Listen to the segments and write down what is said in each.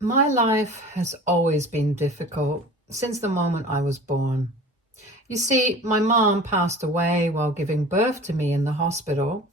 My life has always been difficult since the moment I was born. You see, my mom passed away while giving birth to me in the hospital.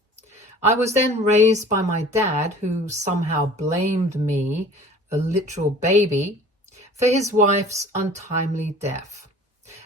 I was then raised by my dad, who somehow blamed me, a literal baby, for his wife's untimely death.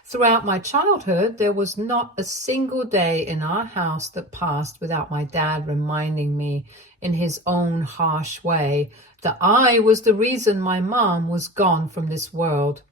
Throughout my childhood, there was not a single day in our house that passed without my dad reminding me, in his own harsh way, that I was the reason my mom was gone from this world.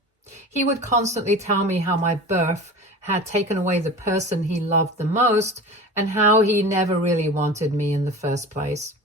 He would constantly tell me how my birth had taken away the person he loved the most and how he never really wanted me in the first place.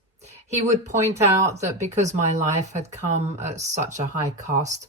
He would point out that because my life had come at such a high cost,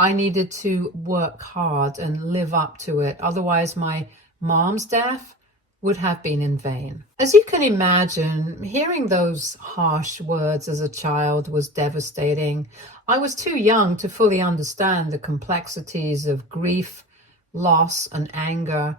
I needed to work hard and live up to it. Otherwise, my mom's death would have been in vain. As you can imagine, hearing those harsh words as a child was devastating. I was too young to fully understand the complexities of grief, loss, and anger.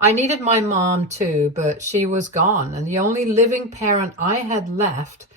I needed my mom too, but she was gone, and the only living parent I had left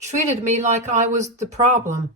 treated me like I was the problem.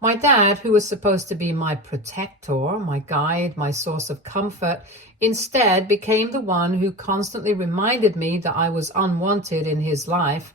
My dad, who was supposed to be my protector, my guide, my source of comfort, instead became the one who constantly reminded me that I was unwanted in his life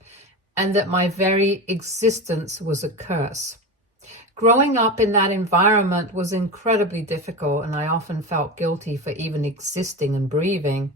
and that my very existence was a curse. Growing up in that environment was incredibly difficult, and I often felt guilty for even existing and breathing.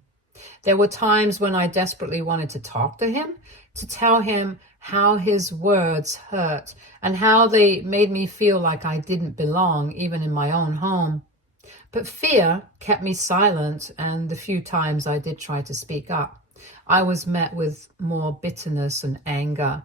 There were times when I desperately wanted to talk to him, to tell him how his words hurt and how they made me feel like I didn't belong even in my own home. But fear kept me silent, and the few times I did try to speak up, I was met with more bitterness and anger.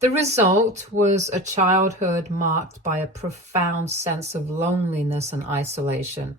The result was a childhood marked by a profound sense of loneliness and isolation.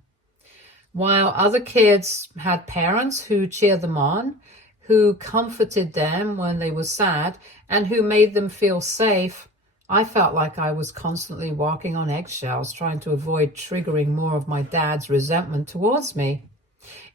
While other kids had parents who cheered them on, who comforted them when they were sad, and who made them feel safe, I felt like I was constantly walking on eggshells, trying to avoid triggering more of my dad's resentment towards me.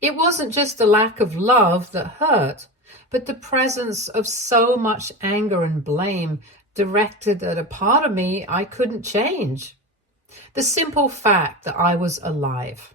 It wasn't just the lack of love that hurt, but the presence of so much anger and blame directed at a part of me I couldn't change. The simple fact that I was alive.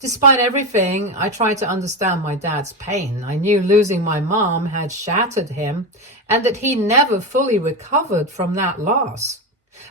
Despite everything, I tried to understand my dad's pain. I knew losing my mom had shattered him and that he never fully recovered from that loss.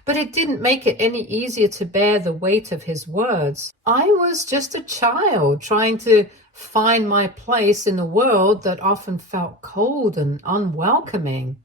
But it didn't make it any easier to bear the weight of his words. I was just a child trying to find my place in a world that often felt cold and unwelcoming.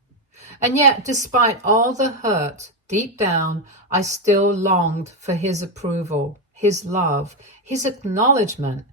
And yet, despite all the hurt, deep down, I still longed for his approval, his love, his acknowledgement.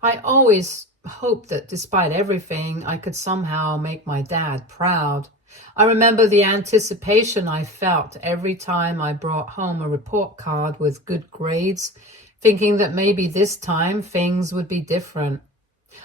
I always hoped that despite everything, I could somehow make my dad proud. I remember the anticipation I felt every time I brought home a report card with good grades, thinking that maybe this time things would be different.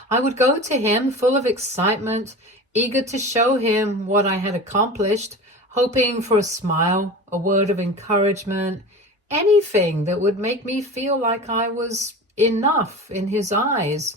I would go to him full of excitement, eager to show him what I had accomplished, hoping for a smile, a word of encouragement, anything that would make me feel like I was enough in his eyes.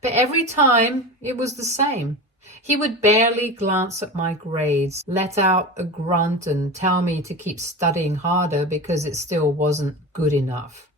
But every time it was the same. He would barely glance at my grades, let out a grunt, and tell me to keep studying harder because it still wasn't good enough.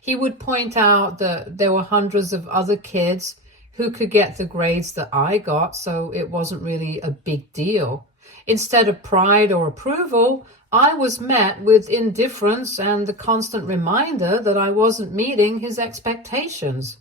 He would point out that there were hundreds of other kids who could get the grades that I got, so it wasn't really a big deal. Instead of pride or approval, I was met with indifference and the constant reminder that I wasn't meeting his expectations.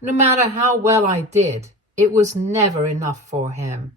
No matter how well I did, it was never enough for him.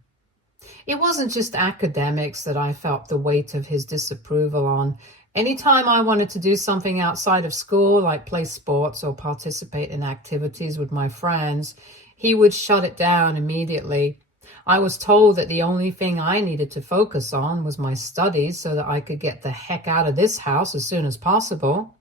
It wasn't just academics that I felt the weight of his disapproval on. Anytime I wanted to do something outside of school, like play sports or participate in activities with my friends, he would shut it down immediately. I was told that the only thing I needed to focus on was my studies so that I could get the heck out of this house as soon as possible.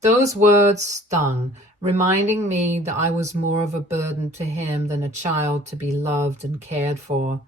Those words stung, reminding me that I was more of a burden to him than a child to be loved and cared for.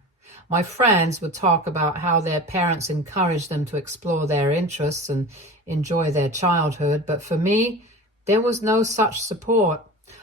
My friends would talk about how their parents encouraged them to explore their interests and enjoy their childhood, but for me, there was no such support.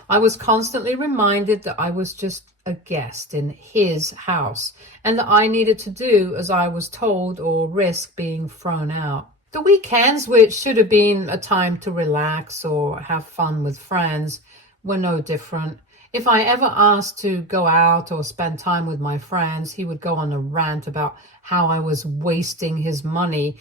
I was constantly reminded that I was just a guest in his house and that I needed to do as I was told or risk being thrown out. The weekends, which should have been a time to relax or have fun with friends, were no different. If I ever asked to go out or spend time with my friends, he would go on a rant about how I was wasting his money,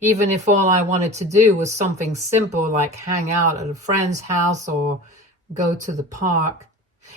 even if all I wanted to do was something simple like hang out at a friend's house or go to the park.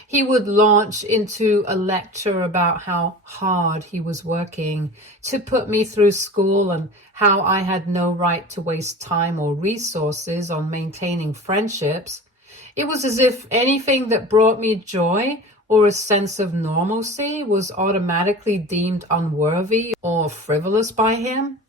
He would launch into a lecture about how hard he was working to put me through school and how I had no right to waste time or resources on maintaining friendships. It was as if anything that brought me joy or a sense of normalcy was automatically deemed unworthy or frivolous by him.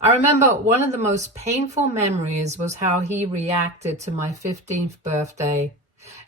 I remember one of the most painful memories was how he reacted to my 15th birthday.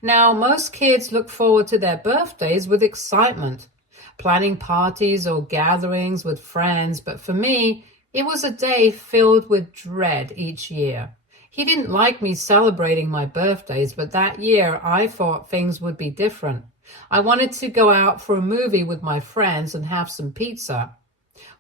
Now, most kids look forward to their birthdays with excitement, planning parties or gatherings with friends, but for me, it was a day filled with dread each year. He didn't like me celebrating my birthdays, but that year I thought things would be different. I wanted to go out for a movie with my friends and have some pizza.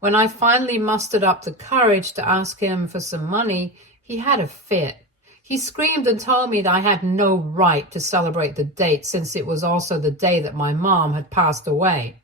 When I finally mustered up the courage to ask him for some money, he had a fit. He screamed and told me that I had no right to celebrate the date since it was also the day that my mom had passed away.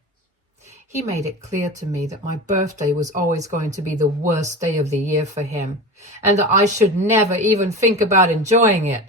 He made it clear to me that my birthday was always going to be the worst day of the year for him, and that I should never even think about enjoying it.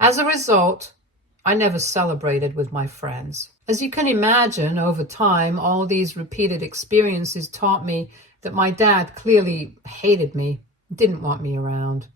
As a result, I never celebrated with my friends. As you can imagine, over time, all these repeated experiences taught me that my dad clearly hated me, didn't want me around.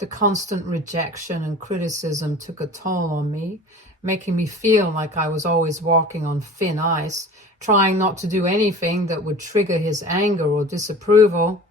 The constant rejection and criticism took a toll on me, making me feel like I was always walking on thin ice, trying not to do anything that would trigger his anger or disapproval.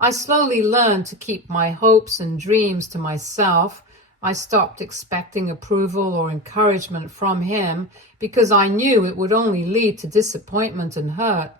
I slowly learned to keep my hopes and dreams to myself. I stopped expecting approval or encouragement from him because I knew it would only lead to disappointment and hurt.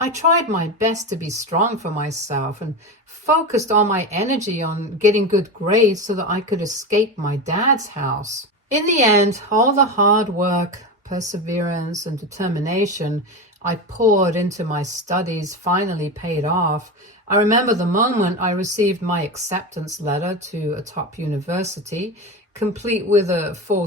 I tried my best to be strong for myself and focused all my energy on getting good grades so that I could escape my dad's house. In the end, all the hard work, perseverance, and determination I poured into my studies finally paid off. I remember the moment I received my acceptance letter to a top university, complete with a full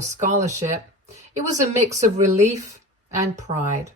scholarship. It was a mix of relief and pride.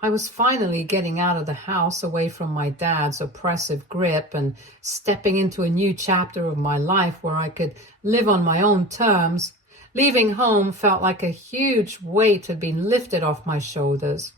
I was finally getting out of the house, away from my dad's oppressive grip, and stepping into a new chapter of my life where I could live on my own terms. Leaving home felt like a huge weight had been lifted off my shoulders.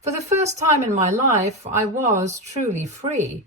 For the first time in my life, I was truly free.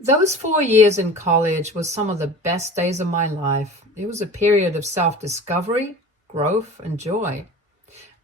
Those 4 years in college was some of the best days of my life. It was a period of self-discovery, growth, and joy.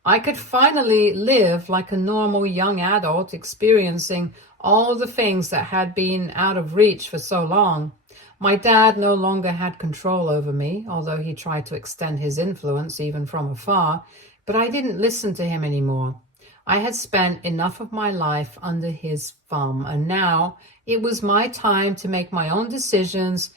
I could finally live like a normal young adult, experiencing all the things that had been out of reach for so long. My dad no longer had control over me, although he tried to extend his influence even from afar, but I didn't listen to him anymore. I had spent enough of my life under his thumb, and now it was my time to make my own decisions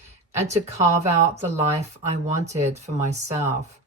and to carve out the life I wanted for myself.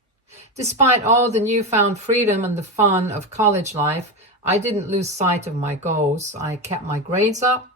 Despite all the newfound freedom and the fun of college life, I didn't lose sight of my goals. I kept my grades up,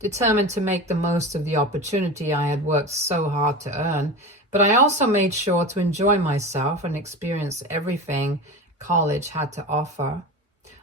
determined to make the most of the opportunity I had worked so hard to earn, but I also made sure to enjoy myself and experience everything college had to offer.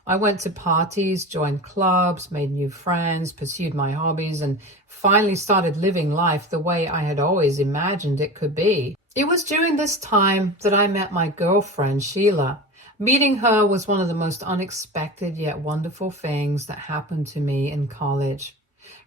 I went to parties, joined clubs, made new friends, pursued my hobbies, and finally started living life the way I had always imagined it could be. It was during this time that I met my girlfriend, Sheila. Meeting her was one of the most unexpected yet wonderful things that happened to me in college.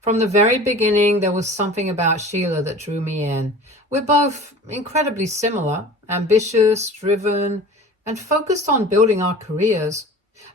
From the very beginning, there was something about Sheila that drew me in. We're both incredibly similar, ambitious, driven, and focused on building our careers.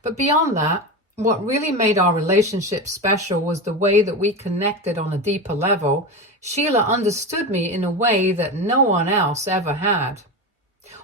But beyond that, what really made our relationship special was the way that we connected on a deeper level. Sheila understood me in a way that no one else ever had.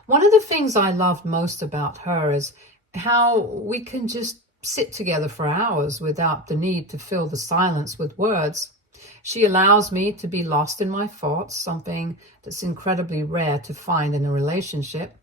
One of the things I loved most about her is how we can just sit together for hours without the need to fill the silence with words. She allows me to be lost in my thoughts, something that's incredibly rare to find in a relationship.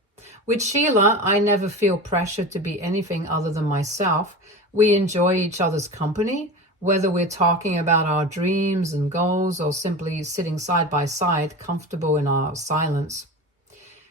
With Sheila, I never feel pressured to be anything other than myself. We enjoy each other's company, whether we're talking about our dreams and goals or simply sitting side by side, comfortable in our silence.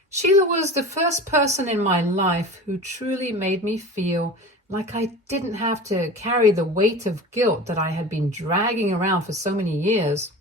Sheila was the first person in my life who truly made me feel like I didn't have to carry the weight of guilt that I had been dragging around for so many years.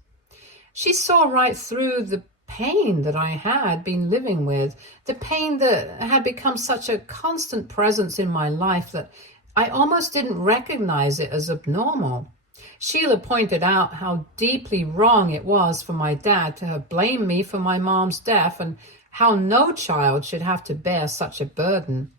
She saw right through the pain that I had been living with, the pain that had become such a constant presence in my life that I almost didn't recognize it as abnormal. Sheila pointed out how deeply wrong it was for my dad to have blamed me for my mom's death and how no child should have to bear such a burden.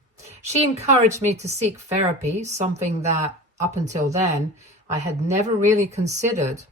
She encouraged me to seek therapy, something that, up until then, I had never really considered.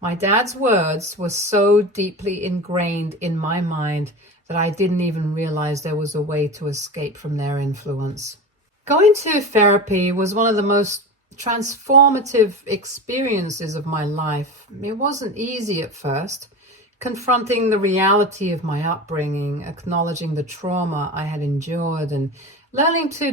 My dad's words were so deeply ingrained in my mind that I didn't even realize there was a way to escape from their influence. Going to therapy was one of the most transformative experiences of my life. It wasn't easy at first, confronting the reality of my upbringing, acknowledging the trauma I had endured, and learning to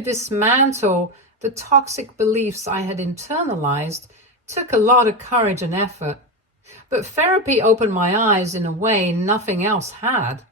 dismantle the toxic beliefs I had internalized took a lot of courage and effort. But therapy opened my eyes in a way nothing else had.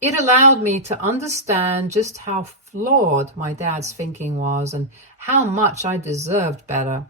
It allowed me to understand just how flawed my dad's thinking was and how much I deserved better.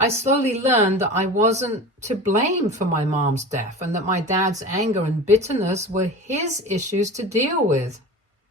I slowly learned that I wasn't to blame for my mom's death and that my dad's anger and bitterness were his issues to deal with,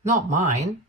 not mine.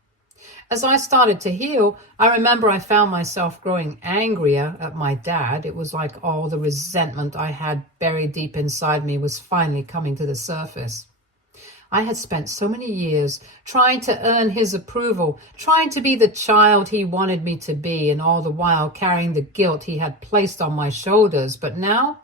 As I started to heal, I remember I found myself growing angrier at my dad. It was like all the resentment I had buried deep inside me was finally coming to the surface. I had spent so many years trying to earn his approval, trying to be the child he wanted me to be, and all the while carrying the guilt he had placed on my shoulders. But now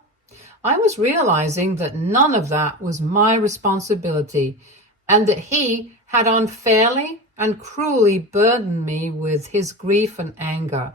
I was realizing that none of that was my responsibility, and that he had unfairly and cruelly burdened me with his grief and anger.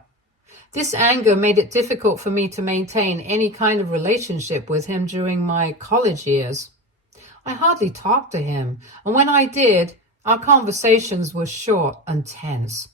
This anger made it difficult for me to maintain any kind of relationship with him during my college years. I hardly talked to him, and when I did, our conversations were short and tense.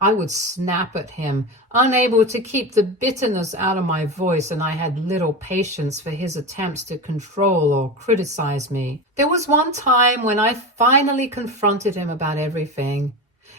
I would snap at him, unable to keep the bitterness out of my voice, and I had little patience for his attempts to control or criticize me. There was one time when I finally confronted him about everything.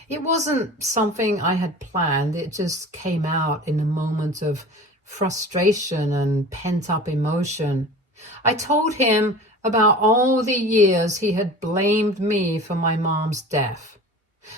It wasn't something I had planned. It just came out in a moment of frustration and pent-up emotion. I told him about all the years he had blamed me for my mom's death,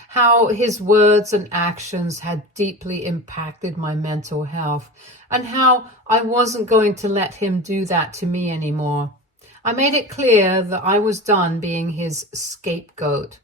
how his words and actions had deeply impacted my mental health, and how I wasn't going to let him do that to me anymore. I made it clear that I was done being his scapegoat,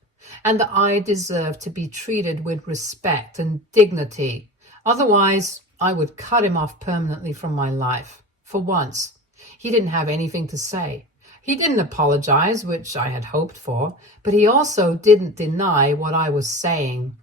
and that I deserved to be treated with respect and dignity. Otherwise, I would cut him off permanently from my life. For once, he didn't have anything to say. He didn't apologize, which I had hoped for, but he also didn't deny what I was saying.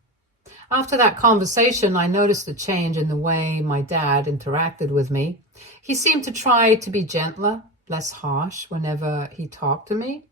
After that conversation, I noticed a change in the way my dad interacted with me. He seemed to try to be gentler, less harsh whenever he talked to me.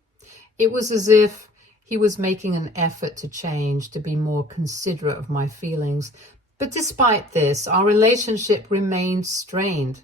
It was as if he was making an effort to change, to be more considerate of my feelings. But despite this, our relationship remained strained.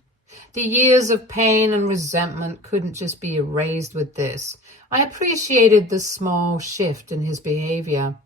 The years of pain and resentment couldn't just be erased with this. I appreciated the small shift in his behavior,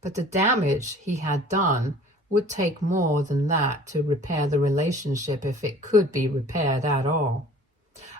but the damage he had done would take more than that to repair the relationship, if it could be repaired at all.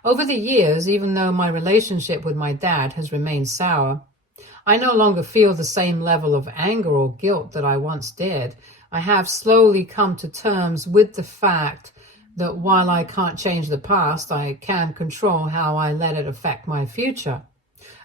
Over the years, even though my relationship with my dad has remained sour, I no longer feel the same level of anger or guilt that I once did. I have slowly come to terms with the fact that while I can't change the past, I can control how I let it affect my future.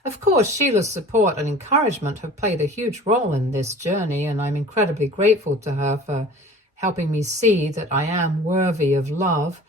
Of course, Sheila's support and encouragement have played a huge role in this journey, and I'm incredibly grateful to her for helping me see that I am worthy of love,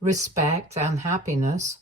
respect, and happiness.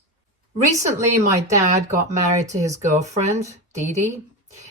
Recently, my dad got married to his girlfriend, Dee Dee.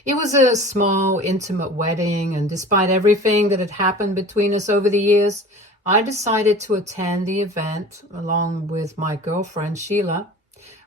It was a small, intimate wedding, and despite everything that had happened between us over the years, I decided to attend the event along with my girlfriend, Sheila.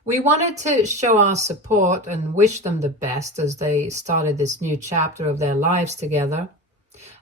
We wanted to show our support and wish them the best as they started this new chapter of their lives together.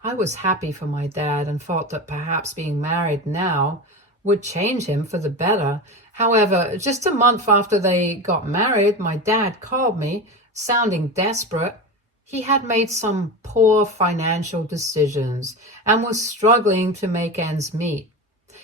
I was happy for my dad and thought that perhaps being married now would change him for the better. However, just a month after they got married, my dad called me, sounding desperate. He had made some poor financial decisions and was struggling to make ends meet.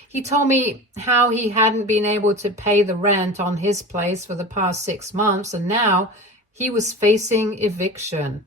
He told me how he hadn't been able to pay the rent on his place for the past 6 months, and now he was facing eviction.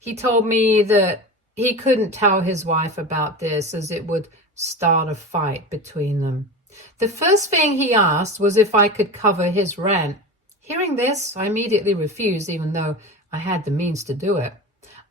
He told me that he couldn't tell his wife about this as it would start a fight between them. The first thing he asked was if I could cover his rent. Hearing this, I immediately refused, even though I had the means to do it.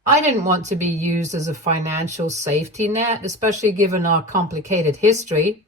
I didn't want to be used as a financial safety net, especially given our complicated history.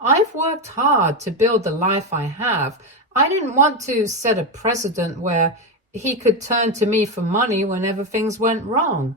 I've worked hard to build the life I have. I didn't want to set a precedent where he could turn to me for money whenever things went wrong.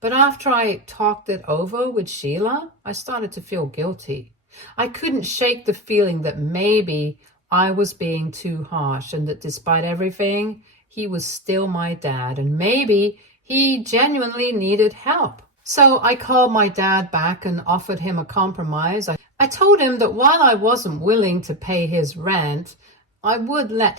But after I talked it over with Sheila, I started to feel guilty. I couldn't shake the feeling that maybe I was being too harsh and that despite everything, he was still my dad and maybe he genuinely needed help. So I called my dad back and offered him a compromise. I told him that while I wasn't willing to pay his rent, I would let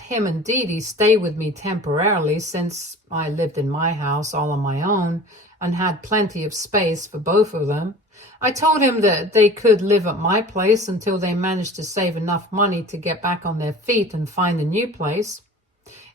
him and Dee Dee stay with me temporarily since I lived in my house all on my own and had plenty of space for both of them. I told him that they could live at my place until they managed to save enough money to get back on their feet and find a new place.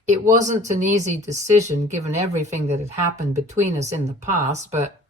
It wasn't an easy decision given everything that had happened between us in the past, but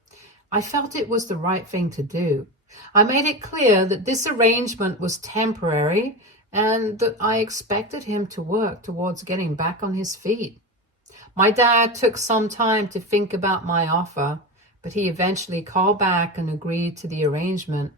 I felt it was the right thing to do. I made it clear that this arrangement was temporary and that I expected him to work towards getting back on his feet. My dad took some time to think about my offer, but he eventually called back and agreed to the arrangement.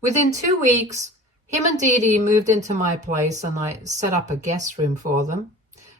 Within 2 weeks, him and Dee Dee moved into my place and I set up a guest room for them.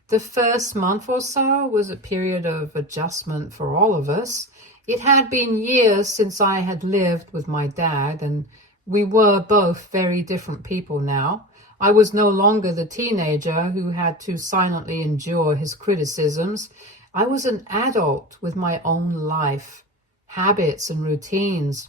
The first month or so was a period of adjustment for all of us. It had been years since I had lived with my dad, and we were both very different people now. I was no longer the teenager who had to silently endure his criticisms. I was an adult with my own life, habits and routines.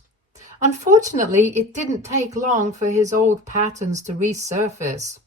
Unfortunately, it didn't take long for his old patterns to resurface.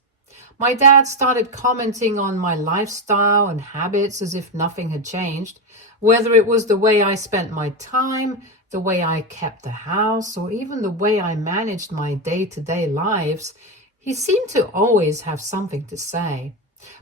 My dad started commenting on my lifestyle and habits as if nothing had changed, whether it was the way I spent my time, the way I kept the house, or even the way I managed my day-to-day lives. He seemed to always have something to say.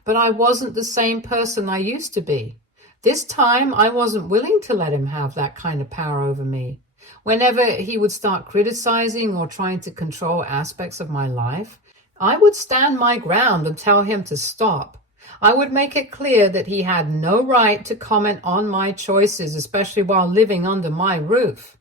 But I wasn't the same person I used to be. This time, I wasn't willing to let him have that kind of power over me. Whenever he would start criticizing or trying to control aspects of my life, I would stand my ground and tell him to stop. I would make it clear that he had no right to comment on my choices, especially while living under my roof.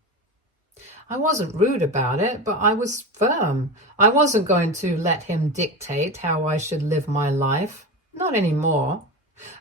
I wasn't rude about it, but I was firm. I wasn't going to let him dictate how I should live my life. Not anymore.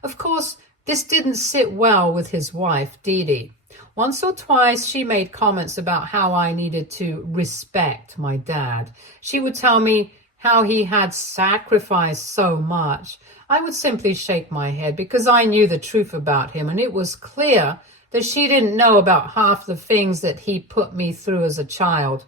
Of course, this didn't sit well with his wife, Dee Dee. Once or twice, she made comments about how I needed to respect my dad. She would tell me how he had sacrificed so much. I would simply shake my head because I knew the truth about him, and it was clear that she didn't know about half the things that he put me through as a child.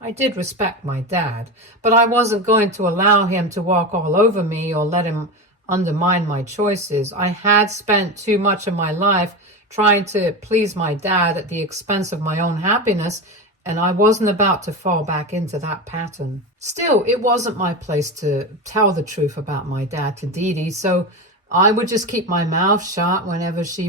I did respect my dad, but I wasn't going to allow him to walk all over me or let him undermine my choices. I had spent too much of my life trying to please my dad at the expense of my own happiness, and I wasn't about to fall back into that pattern. Still, it wasn't my place to tell the truth about my dad to Dee Dee, so I would just keep my mouth shut whenever she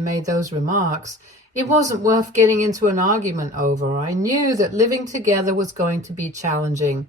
made those remarks. It wasn't worth getting into an argument over. I knew that living together was going to be challenging,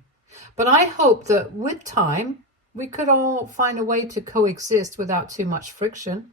but I hoped that with time, we could all find a way to coexist without too much friction.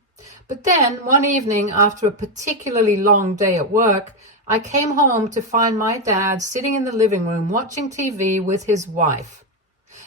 But then, one evening, after a particularly long day at work, I came home to find my dad sitting in the living room watching TV with his wife.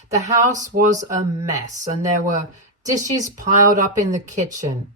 The house was a mess, and there were dishes piled up in the kitchen.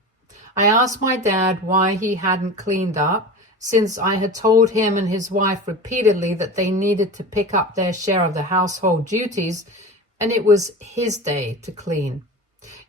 I asked my dad why he hadn't cleaned up, since I had told him and his wife repeatedly that they needed to pick up their share of the household duties, and it was his day to clean.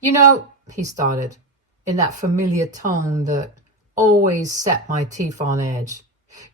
You know, he started, in that familiar tone that always set my teeth on edge.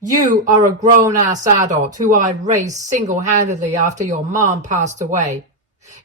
You are a grown-ass adult who I raised single-handedly after your mom passed away.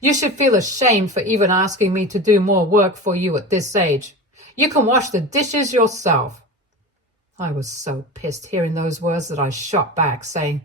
You should feel ashamed for even asking me to do more work for you at this age. You can wash the dishes yourself." I was so pissed hearing those words that I shot back, saying,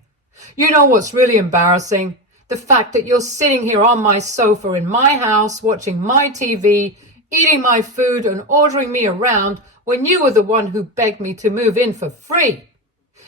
"You know what's really embarrassing? The fact that you're sitting here on my sofa in my house, watching my TV, eating my food and ordering me around when you were the one who begged me to move in for free.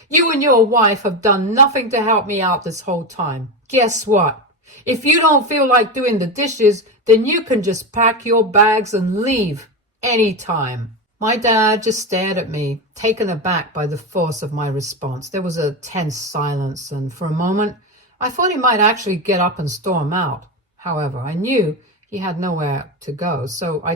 You and your wife have done nothing to help me out this whole time. Guess what? If you don't feel like doing the dishes, then you can just pack your bags and leave anytime." My dad just stared at me, taken aback by the force of my response. There was a tense silence, and for a moment, I thought he might actually get up and storm out. However, I knew he had nowhere to go, so I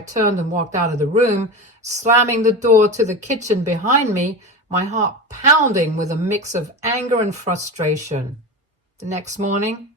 turned and walked out of the room, slamming the door to the kitchen behind me, my heart pounding with a mix of anger and frustration. The next morning,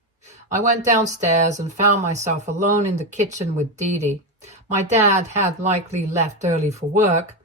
I went downstairs and found myself alone in the kitchen with Dee Dee. My dad had likely left early for work.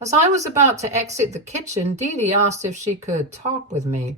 As I was about to exit the kitchen, Dee Dee asked if she could talk with me.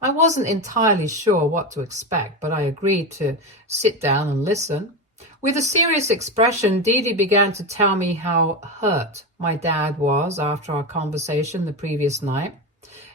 I wasn't entirely sure what to expect, but I agreed to sit down and listen. With a serious expression, Dee Dee began to tell me how hurt my dad was after our conversation the previous night.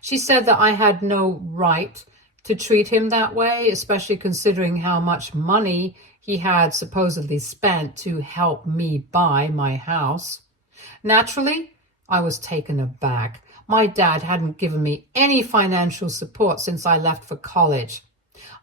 She said that I had no right to treat him that way, especially considering how much money he had supposedly spent to help me buy my house. Naturally, I was taken aback. My dad hadn't given me any financial support since I left for college.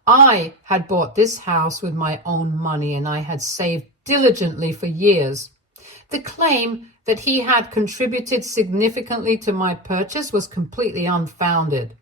I had bought this house with my own money, and I had saved diligently for years. The claim that he had contributed significantly to my purchase was completely unfounded.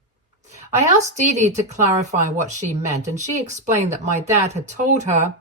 I asked Dee Dee to clarify what she meant, and she explained that my dad had told her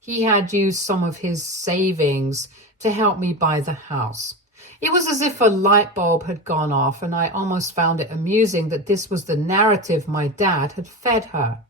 he had used some of his savings to help me buy the house. It was as if a light bulb had gone off, and I almost found it amusing that this was the narrative my dad had fed her.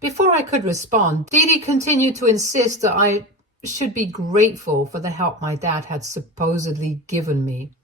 Before I could respond, Dee Dee continued to insist that I should be grateful for the help my dad had supposedly given me.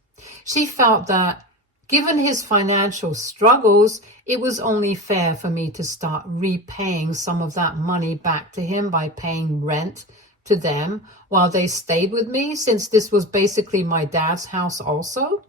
She felt that, given his financial struggles, it was only fair for me to start repaying some of that money back to him by paying rent to them while they stayed with me, since this was basically my dad's house also.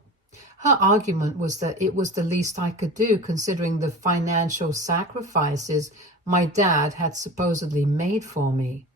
Her argument was that it was the least I could do, considering the financial sacrifices my dad had supposedly made for me.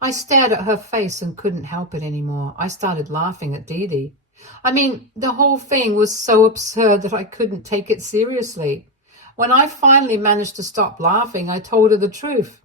I stared at her face and couldn't help it anymore. I started laughing at Dee Dee. I mean, the whole thing was so absurd that I couldn't take it seriously. When I finally managed to stop laughing, I told her the truth.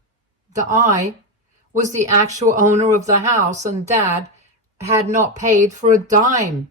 That I was the actual owner of the house, and Dad had not paid for a dime.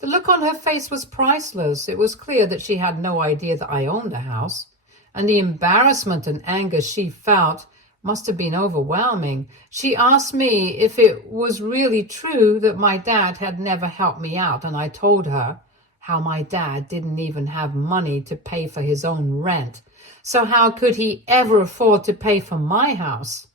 The look on her face was priceless. It was clear that she had no idea that I owned the house, and the embarrassment and anger she felt must have been overwhelming. She asked me if it was really true that my dad had never helped me out, and I told her how my dad didn't even have money to pay for his own rent. So how could he ever afford to pay for my house?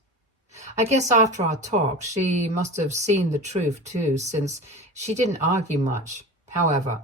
I guess after our talk, she must have seen the truth too, since she didn't argue much. However,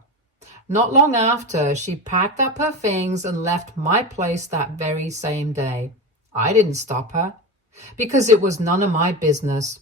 not long after, she packed up her things and left my place that very same day. I didn't stop her, because it was none of my business.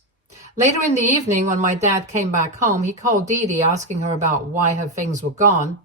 Later in the evening, when my dad came back home, he called Dee Dee, asking her about why her things were gone.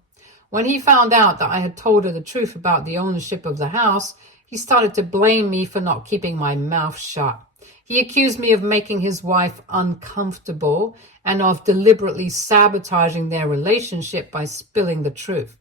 When he found out that I had told her the truth about the ownership of the house, he started to blame me for not keeping my mouth shut. He accused me of making his wife uncomfortable and of deliberately sabotaging their relationship by spilling the truth.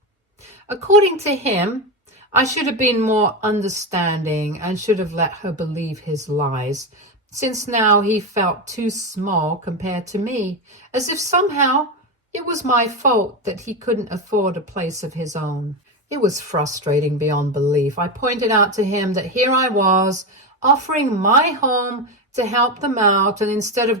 According to him, I should have been more understanding and should have let her believe his lies, since now he felt too small compared to me, as if somehow it was my fault that he couldn't afford a place of his own. It was frustrating beyond belief. I pointed out to him that here I was, offering my home to help them out, and instead of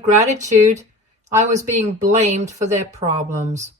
gratitude, I was being blamed for their problems.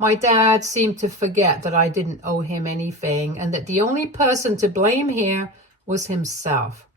My dad seemed to forget that I didn't owe him anything, and that the only person to blame here was himself.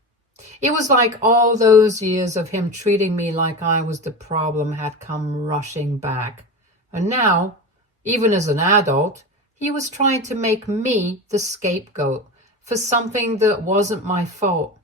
It was like all those years of him treating me like I was the problem had come rushing back. And now, even as an adult, He was trying to make me the scapegoat for something that wasn't my fault.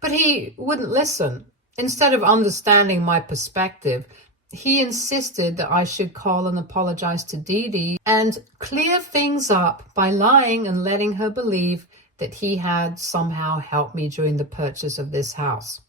But he wouldn't listen. Instead of understanding my perspective, he insisted that I should call and apologize to Dee Dee and clear things up by lying and letting her believe that he had somehow helped me during the purchase of this house.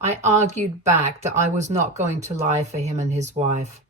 I argued back that I was not going to lie for him and his wife.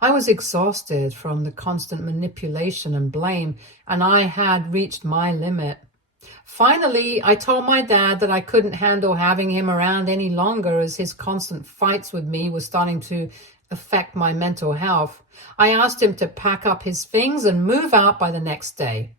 I was exhausted from the constant manipulation and blame, and I had reached my limit. Finally, I told my dad that I couldn't handle having him around any longer, as his constant fights with me were starting to affect my mental health. I asked him to pack up his things and move out by the next day.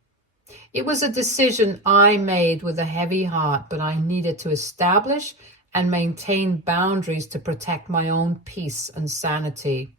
It was a decision I made with a heavy heart, but I needed to establish and maintain boundaries to protect my own peace and sanity.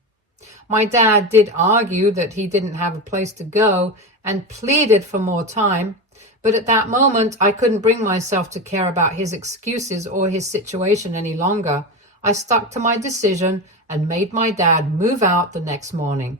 My dad did argue that he didn't have a place to go and pleaded for more time, but at that moment I couldn't bring myself to care about his excuses or his situation any longer. I stuck to my decision and made my dad move out the next morning.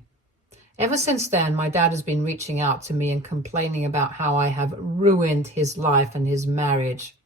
Ever since then, my dad has been reaching out to me and complaining about how I have ruined his life and his marriage.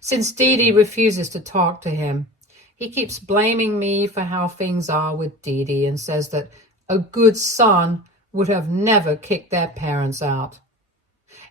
Since Dee Dee refuses to talk to him, he keeps blaming me for how things are with Dee Dee and says that a good son would have never kicked their parents out.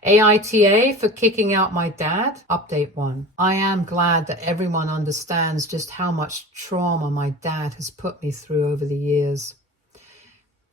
AITA for kicking out my dad? Update 1. I am glad that everyone understands just how much trauma my dad has put me through over the years.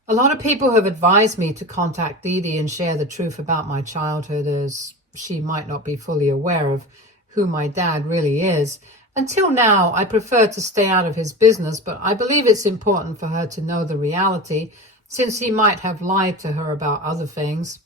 A lot of people have advised me to contact Dee Dee and share the truth about my childhood, as she might not be fully aware of who my dad really is. Until now, I prefer to stay out of his business, but I believe it's important for her to know the reality, since he might have lied to her about other things.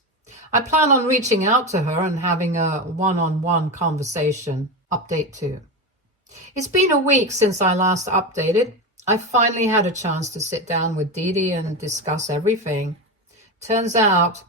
I plan on reaching out to her and having a one-on-one conversation. Update 2. It's been a week since I last updated. I finally had a chance to sit down with Dee Dee and discuss everything. Turns out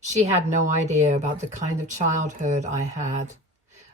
she had no idea about the kind of childhood I had.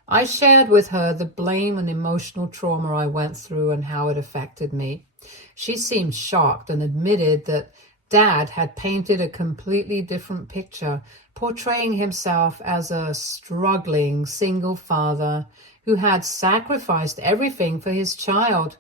I shared with her the blame and emotional trauma I went through and how it affected me. She seemed shocked and admitted that Dad had painted a completely different picture, portraying himself as a struggling single father who had sacrificed everything for his child.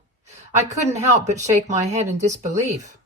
I couldn't help but shake my head in disbelief.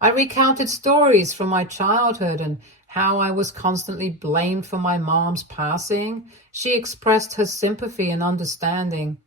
I recounted stories from my childhood and how I was constantly blamed for my mom's passing. She expressed her sympathy and understanding.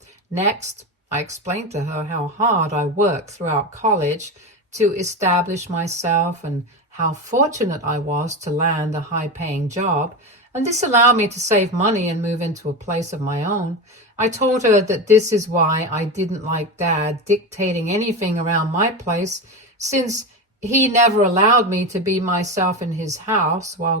Next, I explained to her how hard I worked throughout college to establish myself and how fortunate I was to land a high-paying job, and this allowed me to save money and move into a place of my own. I told her that this is why I didn't like Dad dictating anything around my place, since he never allowed me to be myself in his house while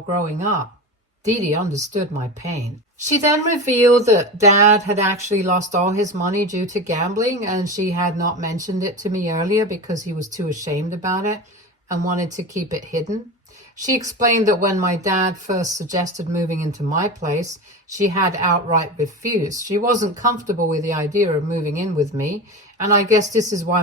growing up. Dee Dee understood my pain. She then revealed that Dad had actually lost all his money due to gambling, and she had not mentioned it to me earlier because he was too ashamed about it and wanted to keep it hidden. She explained that when my dad first suggested moving into my place, she had outright refused. She wasn't comfortable with the idea of moving in with me, and I guess this is why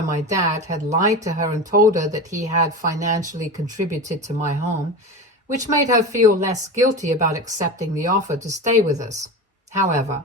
my dad had lied to her and told her that he had financially contributed to my home, which made her feel less guilty about accepting the offer to stay with us. However,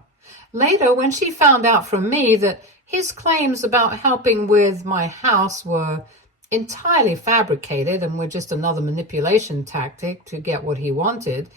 later when she found out from me that his claims about helping with my house were entirely fabricated and were just another manipulation tactic to get what he wanted,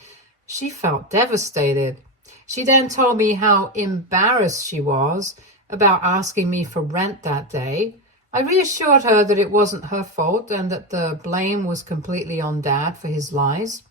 she felt devastated. She then told me how embarrassed she was about asking me for rent that day. I reassured her that it wasn't her fault and that the blame was completely on Dad for his lies.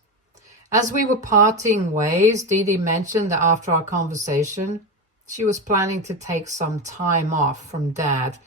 As we were parting ways, Dee Dee mentioned that after our conversation, she was planning to take some time off from Dad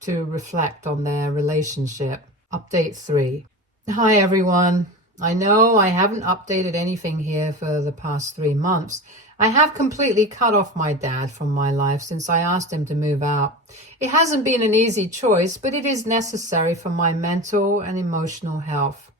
to reflect on their relationship. Update 3. Hi everyone. I know I haven't updated anything here for the past 3 months. I have completely cut off my dad from my life since I asked him to move out. It hasn't been an easy choice, but it is necessary for my mental and emotional health.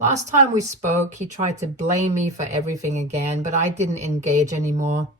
Last time we spoke, he tried to blame me for everything again, but I didn't engage anymore.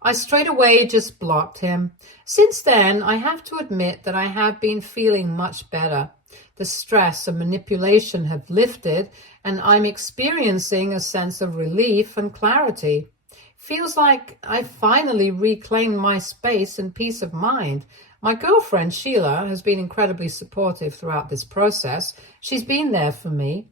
I straight away just blocked him. Since then, I have to admit that I have been feeling much better. The stress and manipulation have lifted, and I'm experiencing a sense of relief and clarity. Feels like I finally reclaimed my space and peace of mind. My girlfriend, Sheila, has been incredibly supportive throughout this process. She's been there for me,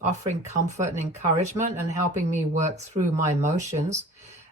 offering comfort and encouragement and helping me work through my emotions.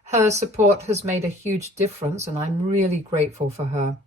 Her support has made a huge difference, and I'm really grateful for her.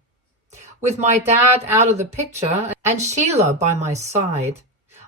With my dad out of the picture and Sheila by my side,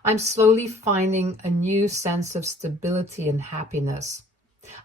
I'm slowly finding a new sense of stability and happiness.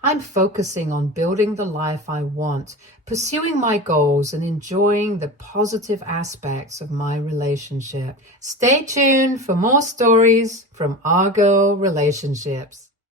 I'm focusing on building the life I want, pursuing my goals, and enjoying the positive aspects of my relationship. Stay tuned for more stories from Our Girl Relationships.